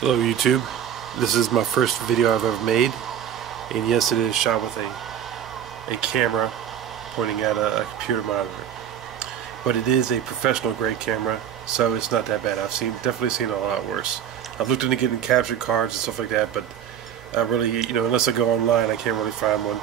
Hello YouTube, this is my first video I've ever made, and yes, it is shot with a camera pointing at a computer monitor, but it is a professional grade camera, so it's not that bad. I've definitely seen a lot worse. I've looked into getting capture cards and stuff like that, but I really, unless I go online, I can't really find one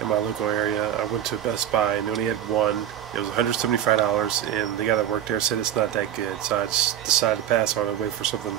in my local area. I went to Best Buy and they only had one. It was $175, and the guy that worked there said it's not that good, so I just decided to pass on and wait for something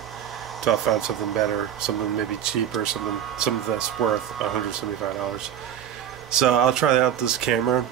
until I found something better, something maybe cheaper, something that's worth $175. So I'll try out this camera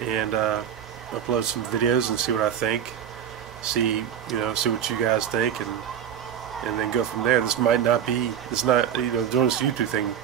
and upload some videos and see what I think. See what you guys think, and then go from there. This might not be, doing this YouTube thing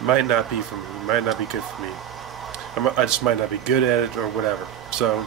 might not be for me, might not be good for me. I just might not be good at it or whatever. So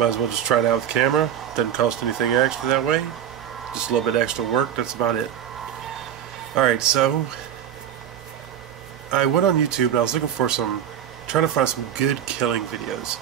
might as well just try it out with the camera. Doesn't cost anything extra that way. Just a little bit extra work, that's about it. Alright, so I went on YouTube and I was looking for trying to find some good killing videos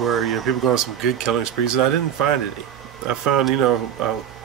where people go on some good killing sprees, and I didn't find any. I found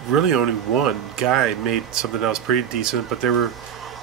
really only one guy made something that was pretty decent, but they were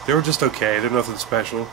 just okay. They're nothing special.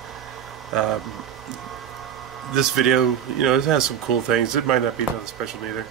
This video, it has some cool things. It might not be nothing special neither.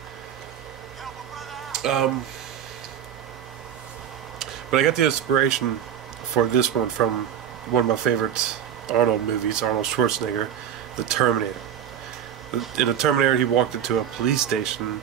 But I got the inspiration for this one from one of my favorite Arnold movies, Arnold Schwarzenegger, The Terminator. In The Terminator, he walked into a police station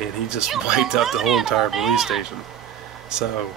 and he just wiped out the whole entire police station. So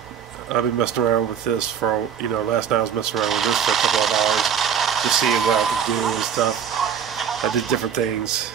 I've been messing around with this for, last night I was messing around with this for a couple of hours, just seeing what I could do and stuff. I did different things,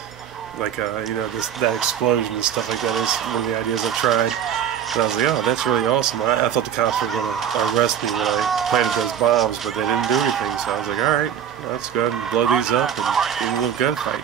like that explosion and stuff like that is one of the ideas I tried. And I was like, oh, that's really awesome. I thought the cops were going to arrest me when I planted those bombs, but they didn't do anything. So I was like, alright, let's go ahead and blow these up and do a little gunfight.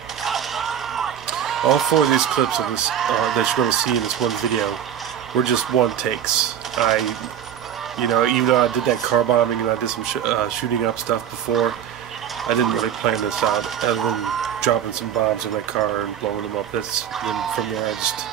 All four of these clips of this that you're going to see in this one video were just one takes. Even though I did that car bombing and I did some shooting up stuff before, I didn't really plan this out other than dropping some bombs in that car and blowing them up. Then from there I just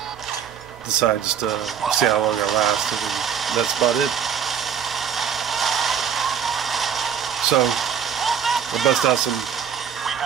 decided to see how long I lasted, and that's about it. So I bust out some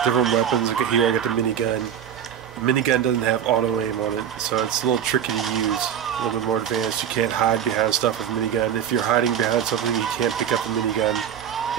different weapons. Like here I got the minigun. The minigun doesn't have auto aim on it, so it's a little tricky to use, a little bit more advanced. You can't hide behind stuff with minigun. If you're hiding behind something, you can't pick up the minigun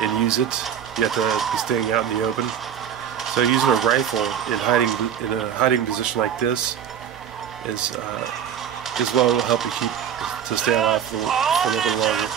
and use it. You have to be staying out in the open. So using a rifle in a hiding position like this is well, will help you to stay alive for a little bit longer.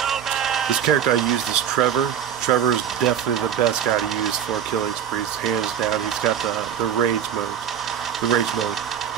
This character I used is Trevor. Trevor is definitely the best guy to use for killing sprees, hands down. He's got the rage mode.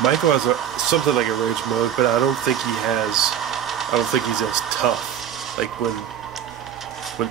Michael has something like a rage mode, but I don't think he's as tough. Like when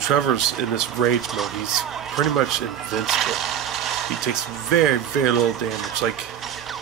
Trevor's in this rage mode, he's pretty much invincible. He takes very, very little damage. Like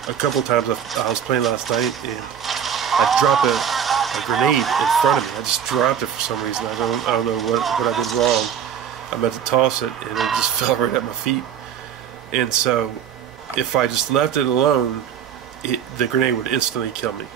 a couple times I was playing last night and I dropped a grenade in front of me. I just dropped it for some reason. I don't know what I did wrong. I meant to toss it and it just fell right at my feet. And so if I just left it alone, the grenade would instantly kill me.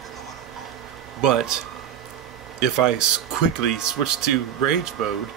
But if I quickly switched to rage mode,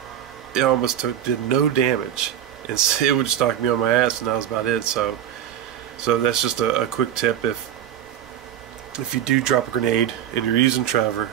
it almost did no damage. And it would just knock me on my ass, and that was about it. So that's just a quick tip. If you do drop a grenade and you're using Trevor,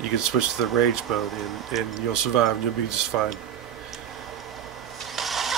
you can switch to the rage mode and you'll survive and you'll be just fine.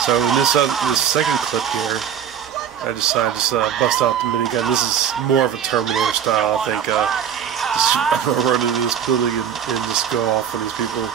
So in this second clip here, I decided to bust out the minigun. This is more of a Terminator style, I think. I'm going to run into this building and just go off on these people.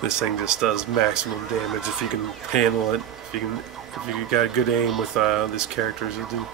This thing just does maximum damage if you can handle it. If you got good aim with these characters, you do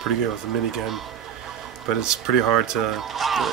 pretty good with a minigun. But it's pretty hard to.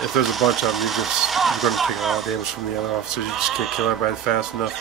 If there's a bunch of them, you're going to take a lot of damage from the other officers. You just can't kill everybody fast enough.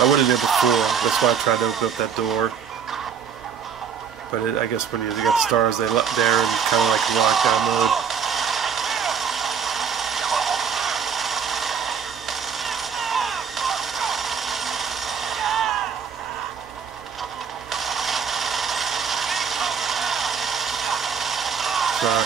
I went in there before. That's why I tried to open up that door. But I guess when you got the stars, they're in kind of like lockdown mode.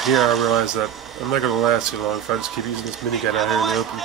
Here I realize that I'm not going to last too long if I just keep using this minigun out here in the open.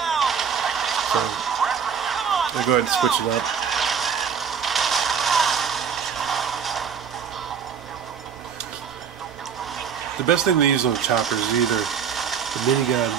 So I'll go ahead and switch it up. The best thing to use on the chopper is either the minigun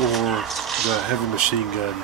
or the heavy machine gun.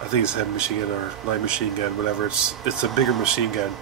I think it's heavy machine gun or light machine gun, whatever. It's a bigger machine gun.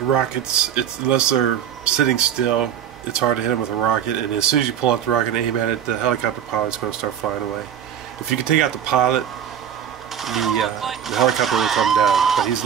Rockets, unless they're sitting still, it's hard to hit them with a rocket, and as soon as you pull out the rocket and aim at it, the helicopter pilot's going to start flying away. If you can take out the pilot, the helicopter will come down, but he's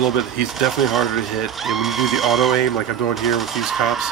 definitely harder to hit. And when you do the auto aim, like I'm doing here with these cops,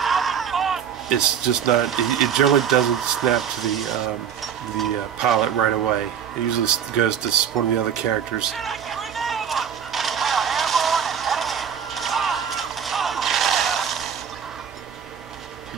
it's just not. It generally doesn't snap to the pilot right away. It usually goes to one of the other characters.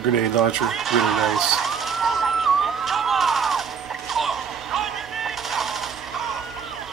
Grenade launcher, really nice.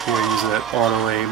Yeah, using that auto aim.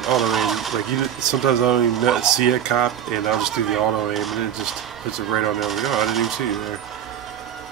Like sometimes I don't even see a cop, and I'll just do the auto aim, and it just puts it right on there. Like, oh, I didn't even see you there.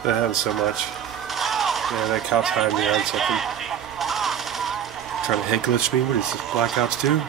That happens so much. Yeah, that cop's hiding behind something. Trying to head glitch me. What is this, Black Ops 2?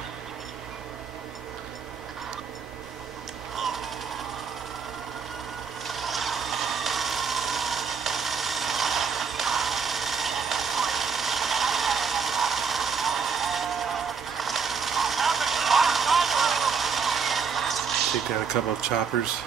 Take down a couple of choppers.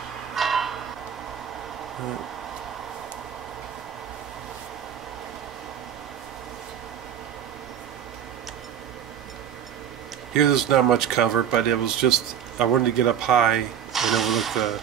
Here there's not much cover, but it was just, I wanted to get up high and overlook the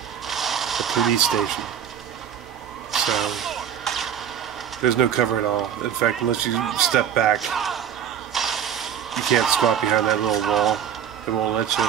police station. So there's no cover at all. In fact, unless you step back, you can't squat behind that little wall. It won't let you.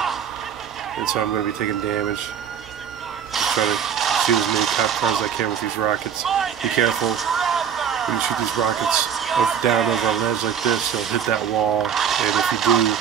And so I'm going to be taking damage. Just trying to shoot as many cop cars as I can with these rockets. Be careful when you shoot these rockets down over a ledge like this, you'll hit that wall. And if you do,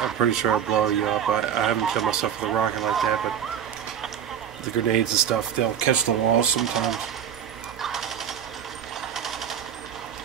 I'm pretty sure I'll blow you up. I haven't killed myself with a rocket like that, but the grenades and stuff, they'll catch the walls sometimes.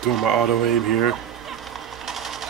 Doing my auto aim here.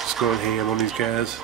Just going ham on these guys.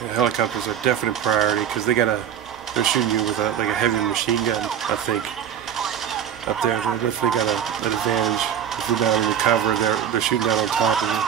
Yeah, helicopters are definite priority because they're shooting you with like a heavy machine gun, I think. Up there, they definitely got an advantage. If you're down in the cover, they're shooting down on top of you.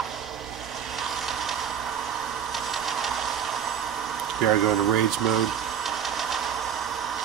Here I go into rage mode.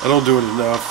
I don't do it enough.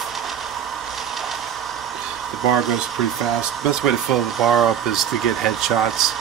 The bar goes pretty fast. The best way to fill the bar up is to get headshots,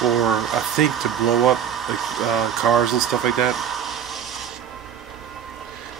or I think to blow up like cars and stuff like that.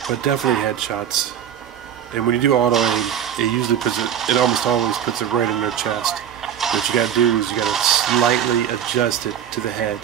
But definitely headshots. And when you do auto aim, it usually it almost always puts it right in their chest. What you gotta do is you gotta slightly adjust it to the head.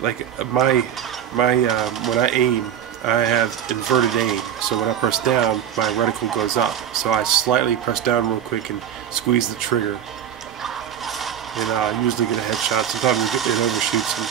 Like when I aim, I have inverted aim. So when I press down, my reticle goes up. So I slightly press down real quick and squeeze the trigger. And I usually get a headshot. Sometimes it overshoots them.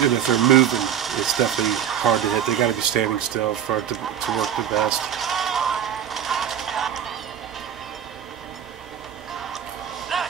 And if they're moving, it's definitely hard to hit. They got to be standing still for it to work the best.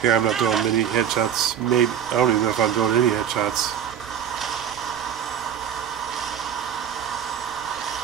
Here I'm not doing many headshots. Maybe I don't even know if I'm doing any headshots.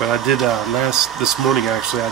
But I did this morning actually. I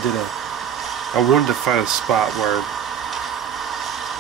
wanted to find a spot where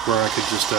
I could just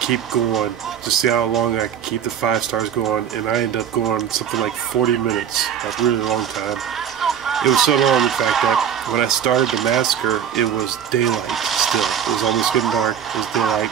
keep going, to see how long I could keep the 5 stars going, and I ended up going something like 40 minutes, a really long time. It was so long, in fact, that when I started the massacre, it was daylight still. It was almost getting dark. It was daylight.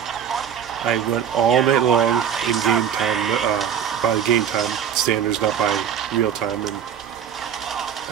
I went all night long in game time, by the game time standards, not by real time, and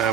I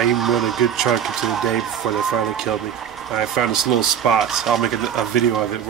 even went a good chunk into the day before they finally killed me. I found this little spot. I'll make a video of it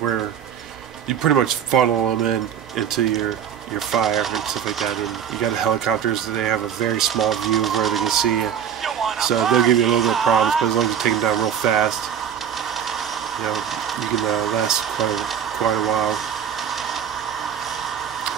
where you pretty much funnel them into your fire and stuff like that. And you got the helicopters. They have a very small view of where they can see you. So they'll give you a little bit of problems, but as long as you take them down real fast, you know, you can last quite a while.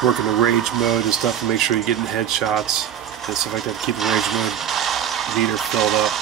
Work in the rage mode and stuff to make sure you're getting headshots and stuff like that to keep the rage mode meter filled up.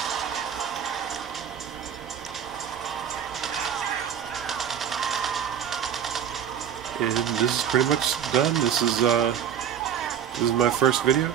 And this is pretty much done. This is my first video.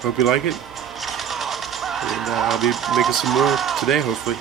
Hope you like it. And I'll be making some more today, hopefully.